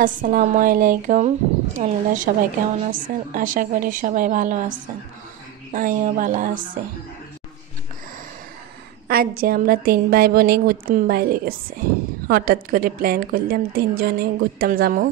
আসসালামু আলাইকুম। আপনারা সবাই কেমন আছেন? আশা করি সবাই ভালো আছেন। আমিও ভালো আছি। আজ যে আমরা 3 ভাই বোনে ঘুরতাম বাইরে গেছে। হঠাৎ করে প্ল্যান করলাম 3 জনে ঘুরতাম যাবো।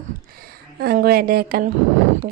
আঙ্গুয়াডে এখন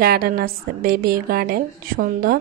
গার্ডেন আছে, বেবি গার্ডেন, সুন্দর।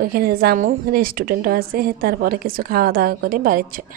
ওইখানে যাবো, রেস্টুরেন্টও আছে। তারপরে কিছু খাওয়া দাওয়া করে বাড়ি চলে।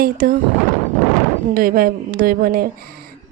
এই তো দুই বোনে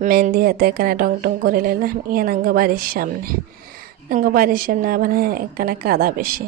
মেহেন্দি হাতে এখানে টং টং করে নিলাম। আঙ্গ বাড়ির সামনে আবার এখানে কাদা বেশি,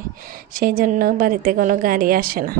সেই জন্য বাড়িতে কোনো গাড়ি আসে না।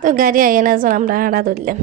তো গাড়ি আইয়ে না যখন আমরা হাঁটা ধরলাম,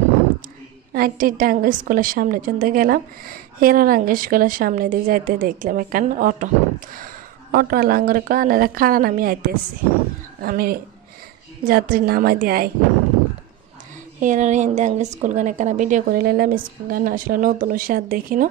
আরেকটি আঙ্গ স্কুলের সামনে চলতে গেলাম। হেরার আঙ্গ স্কুলের সামনে দিয়ে যাইতে দেখলাম এখান অটোওয়ালা আঙ্গরে কানেরা খাড়া নামি আইতেছি, আমি যাত্রী নামাই দিয়ে আই। এরপরে হিন্দি আঙ্গে স্কুল গানে কেনা ভিডিও করে নিলাম। স্কুল গান আসলে নতুন সাথ দেখিনো,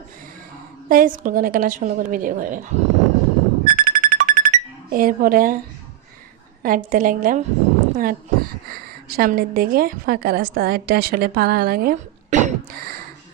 তাই স্কুল গানে কেনা সুন্দর করে ভিডিও করে। এরপরে হাঁটতে লাগলাম, সামনের দিকে ফাঁকা রাস্তা, হাঁটতে আসলে ভালো লাগে।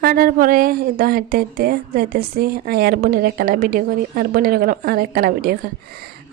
হাঁটার পরে তো হাঁটতে যাইতেছি। আর বোনের একখানা ভিডিও করি, আর বোনের আর একখানা ভিডিও করি।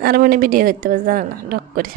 আর বোনে ভিডিও করতে পারছে জানা না, ডক করে।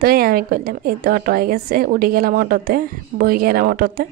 তো আমি করলাম, এই তো অটো হয়ে গেছে, উঠে গেলাম অটোতে, বই গেলাম অটোতে।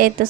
এই তো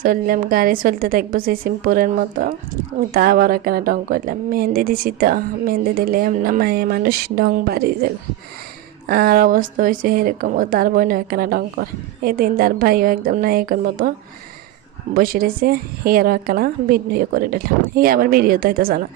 চললাম, গাড়ি চলতে থাকবো সিম্পুরের মতো। তা আবার এখানে ডং করলাম, মেহেন্দি দিছি। তো মেহেন্দি দিলে এমন মায়ে মানুষ ডং বাড়ি যাবে। আর অবস্থা হয়েছে এরকম। ও তার বোনও এখানে ডং করে। এই দিন তার ভাইও একদম নায়কের মতো বসে রয়েছে। হিয়ারও একখানা ভিডিও করে দিলাম। হিয়া আবার ভিডিও তো হইতেছে না,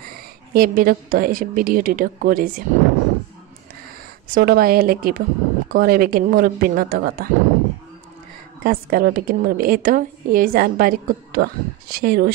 এ বিরক্ত এসব ভিডিও টিডিও করেছে। ছোটো ভাই এলে কি করে বেকিন মুরব্বীর মতো কথা, কাজ করবে বেকিন মুরব্বী। এই তো এই যে আর বাড়ি কুত্তা শেরু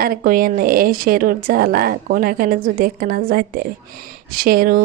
আর কইয়েন এই শেরুর জ্বালা। কোন এখানে যদি একখানা যাইতে শেরু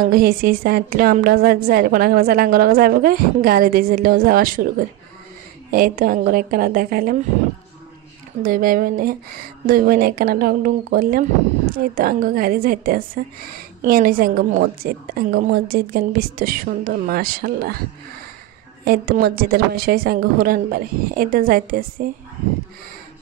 আঙ্গ হিসি হাঁটলো, আমরা যাই কোন এখানে যাইলে আঙ্গুর যাবো গে, গাড়ি দিয়ে যেলেও যাওয়া শুরু করি। এই তো আঙ্গুর একখানা দেখাইলাম, দুই বোনে একখানা ডং ডুং করলাম। এই তো আঙ্গ গাড়ি যাইতে আছে। ইয়ান হয়েছে আঙ্গ মসজিদ গান বিস্তর সুন্দর, মাশাল্লাহ। এই তো মসজিদের পাশে হয়েছে আঙ্গ হুরান বাড়ি। এই তো যাইতেছি।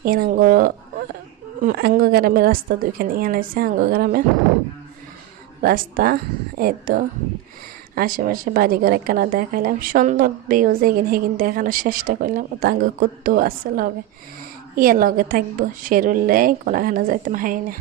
ইয়ান আঙ্গ গ্রামের রাস্তা দুইখানে, ইয়ান হয়েছে আঙ্গ গ্রামের রাস্তা। এই তো আশেপাশে বাড়িঘর একখানা দেখাইলাম, সুন্দর ভিউ যেগিন হেগিন দেখানোর চেষ্টা করলাম। তো আঙ্গ কুত্তো আছে লগে, লগে থাকবো। শেরুরলে কোনখানে যাইতে হাই না,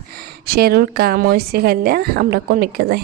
শেরুর কাম হয়েছে খাইলে আমরা কোনিকে যাই।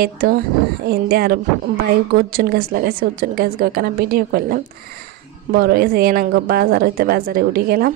এই তো ইন্ডিয়া আর বায়ু অর্জুন গাছ লাগাইছে, অর্জুন গাছ কেন ভিডিও করলাম। বড় হয়েছে এনাঙ্গ বাজার হইতে, বাজারে উঠে গেলাম।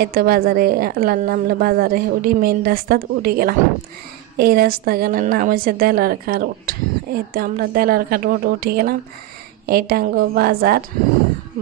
এই তো বাজারে নামলে বাজারে উঠি, মেইন রাস্তা উঠে গেলাম। এই রাস্তাখানের নাম হয়েছে দেলারখা রোড। এই তো আমরা দেলারখা রোড উঠে গেলাম। এইটা আঙ্গ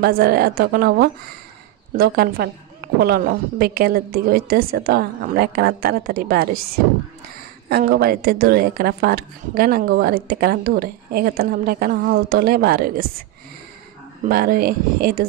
বাজারে তখন হবো দোকানপাট খোলানো, বিকেলের দিকে হইতেছে। তো আমরা একখানা তাড়াতাড়ি বার হইছি। আঙ্গ বাড়িতে দূরে একখানা পার্ক গান, আঙ্গ বাড়িতে একখানা দূরে। এখানে আমরা এখানে হল তোলে বার হয়ে গেছি। বার হয়ে এই তো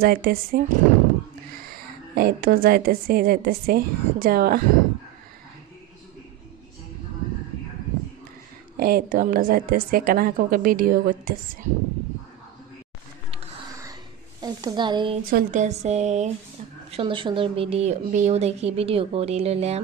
যাইতেছি যাওয়া। এই তো আমরা যাইতেছি, এখানে হাঁকুকে ভিডিও করতেছি। এই তো গাড়ি চলতে আছে, সুন্দর সুন্দর ভিডিও দেখি, ভিডিও করি লইলাম।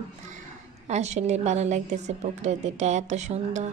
আসলে ভালো লাগতেছে, প্রকৃতিটা এত সুন্দর।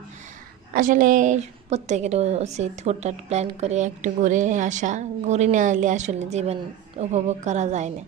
আসলে প্রত্যেকের উচিত হুটহাট প্ল্যান করে একটু ঘুরে আসা। ঘুরে না এলে আসলে জীবন উপভোগ করা যায় না।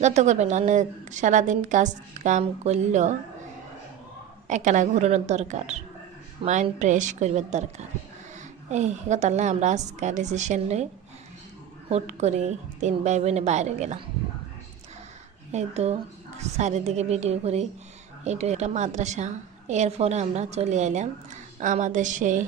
যত করবেন না, সারাদিন কাম করলেও একখানা ঘুরানোর দরকার, মাইন্ড ফ্রেশ করবার দরকার। এই কথা না, আমরা আজকাল ডিসিশন লই হুট করে 3 ভাই বোনে বাইরে গেলাম। এই তো চারিদিকে ভিডিও করি। এইটা একটা মাদ্রাসা। এরপরে আমরা চলে এলাম আমাদের সেই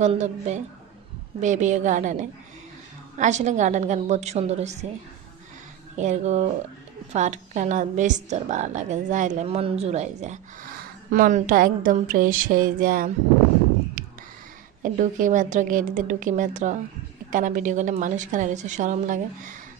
গন্তব্যে, বেবি গার্ডেনে। আসলে গার্ডেন বহুত সুন্দর হয়েছে। পার্কখানা বেশ তোর ভালো লাগে, যাইলে মন জুড়াই যায়, মনটা একদম ফ্রেশ হয়ে যায়। গেট দিয়ে ঢুকি মাত্র একখানা ভিডিও করলে মানুষ খানা রয়েছে, সরম লাগে।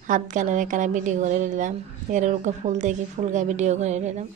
হাত গানের একখানা ভিডিও করে নিলাম। এর ফুল দেখি, ফুল গায়ে ভিডিও করে নিলাম।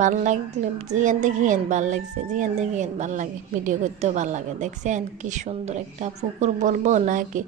ভালো লাগলে জিয়ান দেখিয়েন, ভালো লাগছে, জিয়ান দেখিয়েন ভালো লাগে, ভিডিও করতেও ভালো লাগে। দেখছেন কি সুন্দর একটা পুকুর বলবো নাকি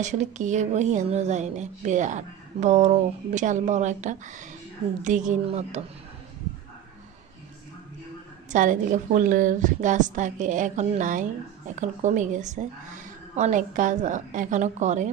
আসলে কি হইব হিয়ানো যায় না, বিরাট বড়, বিশাল বড় একটা দিঘির মতো। চারিদিকে ফুলের গাছ থাকে, এখন নাই, এখন কমে গেছে। অনেক কাজ এখনো করে।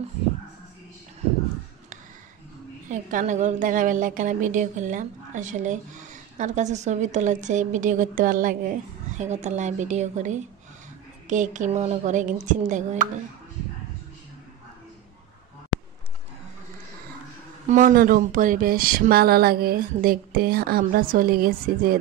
কানে করে দেখা পেলে এখানে ভিডিও করলাম। আসলে আর কাছে ছবি তোলার চেয়ে ভিডিও করতে ভালো লাগে, সে কথা লাই ভিডিও করি। কে কী মনে করে কিন্তু চিন্তা করি না। মনোরম পরিবেশ ভালো লাগে দেখতে। আমরা চলে গেছি যে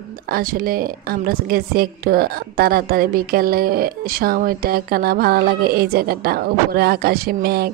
আসলে আমরা গেছি একটু তাড়াতাড়ি, বিকেলে সময়টা একখানা ভালো লাগে। এই জায়গাটা উপরে আকাশে মেঘ,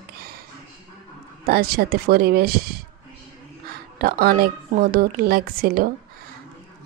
তার সাথে পরিবেশটা অনেক মধুর লাগছিল।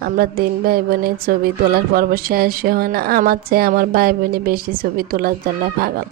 আমরা 3 ভাই বোনের ছবি তোলার পর্ব শেষ হয় না। আমার চেয়ে আমার ভাই বোনে বেশি ছবি তোলার জন্য পাগল।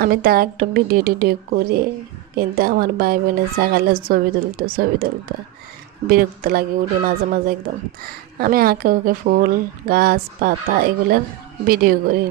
আমি তার একটা ভিডিও টিডিও করি, কিন্তু আমার ভাই বোনের সকালে ছবি তুলতে বিরক্ত লাগে, উঠে মাঝে মাঝে একদম। আমি আঁকে ওকে ফুল গাছ পাতা এগুলোর ভিডিও করি,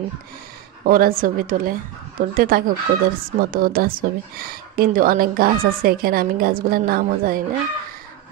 ওরা ছবি তুলতে থাকে ওদের মতো ওদের ছবি। কিন্তু অনেক গাছ আছে এখানে, আমি গাছগুলোর নামও জানি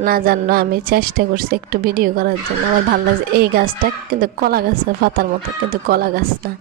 না জানলো আমি চেষ্টা করছি একটু ভিডিও করার জন্য। আমার ভালো লাগছে এই গাছটা, কিন্তু কলা গাছের পাতার মতো, কিন্তু কলা গাছ না।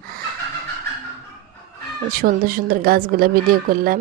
সুন্দর সুন্দর গাছগুলো ভিডিও করলাম।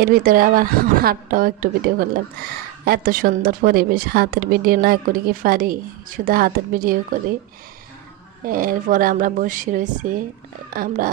এর ভিতরে আবার আমার হাতটাও একটু ভিডিও করলাম। এত সুন্দর পরিবেশ, হাতের ভিডিও না করি কি পারি, শুধু হাতের ভিডিও করি। এরপরে আমরা বসে রয়েছি, আমরা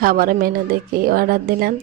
খাবারের মেনু দেখি অর্ডার দিলাম।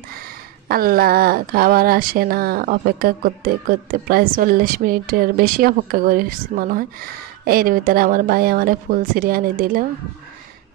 আল্লাহ, খাবার আসে না। অপেক্ষা করতে করতে প্রায় 40 মিনিটের বেশি অপেক্ষা করেছি মনে হয়। এর ভিতরে আমার ভাই আমারে ফুল ছিঁড়ে আনি দিল।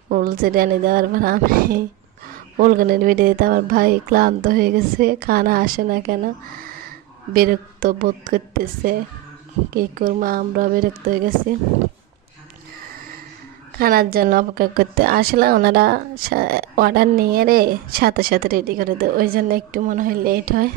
ফুল ছিঁড়ে আনি দেওয়ার পর আমি ফুলগুনের ভিডিও দিতে আমার ভাই ক্লান্ত হয়ে গেছে, খানা আসে না কেন, বিরক্ত বোধ করতেছে। কী করবো, আমরা বিরক্ত হয়ে গেছি খানার জন্য অপেক্ষা করতে। আসলে ওনারা অর্ডার নিয়ে সাথে সাথে রেডি করে দেয়, ওই জন্য একটু মনে হয় লেট হয়।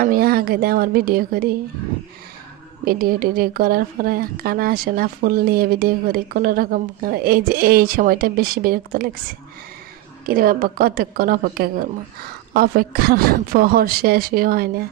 আমি আগে দিয়ে আমার ভিডিও করি, ভিডিও টিডিও করার পরে খানা আসে না, ফুল নিয়ে ভিডিও করি কোনো রকম। এই সময়টা বেশি বিরক্ত লাগছে। কিরে বাবা, কতক্ষণ অপেক্ষা করবো, অপেক্ষার পর শেষই হয় না।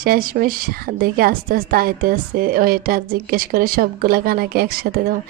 শেষমেশ দেখে আস্তে আস্তে আইতে আসছে, ওইটা জিজ্ঞেস করে সবগুলা খানাকে একসাথে দেবো।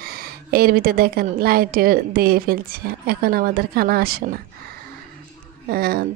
এর ভিতরে দেখেন লাইট দিয়ে ফেলছে, এখন আমাদের খানা আসে না।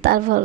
তারপর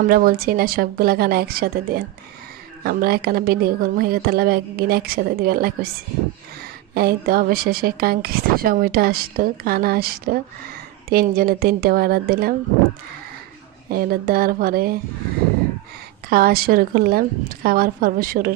আমরা বলছি না সবগুলা খানা একসাথে দেন, আমরা এখানে ভিডিও করবো, হয়ে তাহলে একদিন একসাথে দিবে লাগছি। এই তো অবশেষে কাঙ্ক্ষিত সময়টা আসলো, খানা আসলো। 3 জনে 3টে অর্ডার দিলাম। এগুলো দেওয়ার পরে খাওয়া শুরু করলাম, খাওয়ার পর্ব শুরু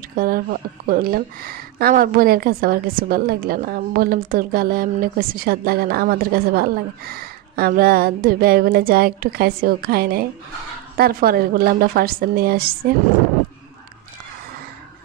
করলাম। আমার বোনের কাছে আবার কিছু ভালো লাগলো না। আমি বললাম তোর গালে এমনি কিছু স্বাদ লাগে না, আমাদের কাছে ভালো লাগে। আমরা 2 ভাই বোনে যা একটু খাইছি ও খাই নাই। তারপরেরগুলো আমরা পার্সেল নিয়ে আসছি।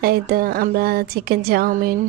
এই তো আমরা চিকেন চাউমিন,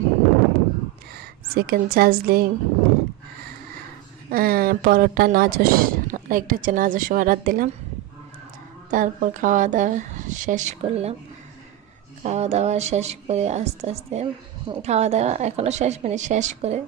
চিকেন চাজলিং, পরোটা, নাজস, একটা হচ্ছে নাজস অর্ডার দিলাম। তারপর খাওয়া দাওয়া শেষ করলাম। খাওয়া দাওয়া শেষ করে আস্তে আস্তে খাওয়া দাওয়া এখনও শেষ করে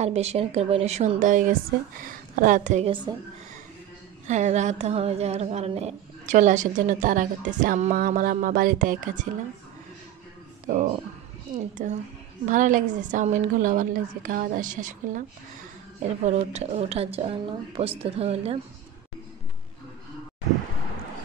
আর বেশি করবো না, সন্ধ্যা হয়ে গেছে, রাত হয়ে গেছে। হ্যাঁ, রাত হয়ে যাওয়ার কারণে চলে আসার জন্য তাড়া করতেছে। আমার আম্মা বাড়িতে একা ছিলাম। তো এই তো ভালো লাগছে, চাউমিনগুলো ভালো লাগছে। খাওয়া দাওয়া শেষ করলাম, এরপর ওঠার জন্য প্রস্তুত হলাম।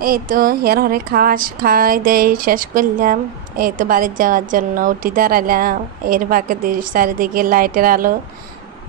এই তো এর খাওয়াই দেয় শেষ করলাম। এই তো বাড়ি যাওয়ার জন্য উঠি দাঁড়ালাম। এর ফাঁকে চারিদিকে লাইটের আলো,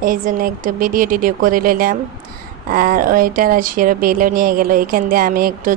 এই জন্য একটু ভিডিও টিডিও করে নিলাম। আর ওইটার আসিয়ে বেলও নিয়ে গেল। এখান দিয়ে আমি একটু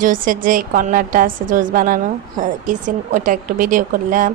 জুসের যে কর্নারটা আছে জুস বানানো কিচেন, ওটা একটু ভিডিও করলাম।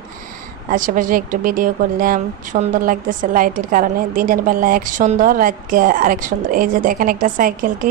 আশেপাশে একটু ভিডিও করলাম। সুন্দর লাগতেছে লাইটের কারণে। দিনের বেলা এক সুন্দর, রাতকে আরেক সুন্দর। এই যে দেখেন একটা সাইকেলকে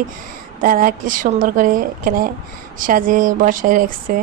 তারা কি সুন্দর করে এখানে সাজিয়ে বসায় রাখছে,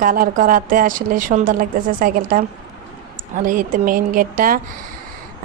কালার করাতে আসলে সুন্দর লাগতেছে সাইকেলটা। আর এই তো মেইন গেটটা,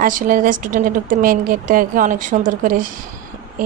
আসলে রেস্টুরেন্টে ঢুকতে মেইন গেটটাকে অনেক সুন্দর করে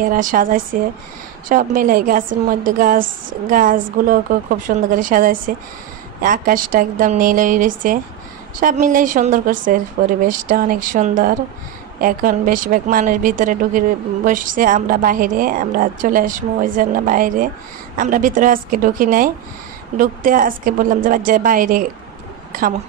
এরা সাজাইছে। সব মিলে গাছের মধ্যে গাছগুলোকে খুব সুন্দর করে সাজাইছে। আকাশটা একদম নীল হয়ে রয়েছে, সব মিলেই সুন্দর করছে। পরিবেশটা অনেক সুন্দর। এখন বেশিরভাগ মানুষ ভিতরে ঢুকে বসছে, আমরা বাইরে, আমরা চলে আসবো ওই জন্য বাইরে। আমরা ভিতরে আজকে ঢুকি নাই, ঢুকতে আজকে বললাম যে বাইরে খামো।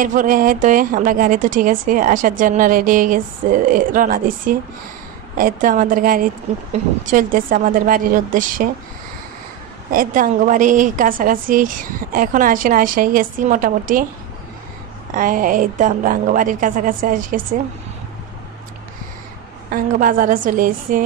এরপরে তো আমরা গাড়ি তো ঠিক আছে আসার জন্য রেডি হয়ে গেছে, রওনা দিছি। এই তো আমাদের গাড়ি চলতেছে আমাদের বাড়ির উদ্দেশ্যে। এই তো আঙ্গ বাড়ি কাছাকাছি এখন আসাই গেছি মোটামুটি। এই তো আমরা আঙ্গ বাড়ির কাছাকাছি এসে গেছি, আঙ্গ বাজারে চলে এসেছি।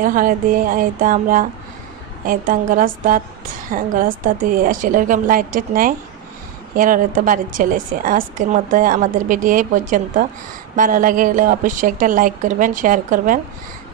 এর হারে দিয়ে এই তো আমরা এই তো আঙ্গ রাস্তাতে আসলে এরকম লাইট টাইট নাই। এর হারে তো বাড়ির চলে এসেছি। আজকের মতো আমাদের ভিডিও এই পর্যন্ত। ভালো লাগলে অবশ্যই একটা লাইক করবেন, শেয়ার করবেন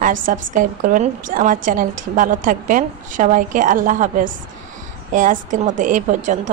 আর সাবস্ক্রাইব করবেন আমার চ্যানেলটি। ভালো থাকবেন সবাইকে, আল্লাহ হাফেজ। আজকের মতো এই পর্যন্ত।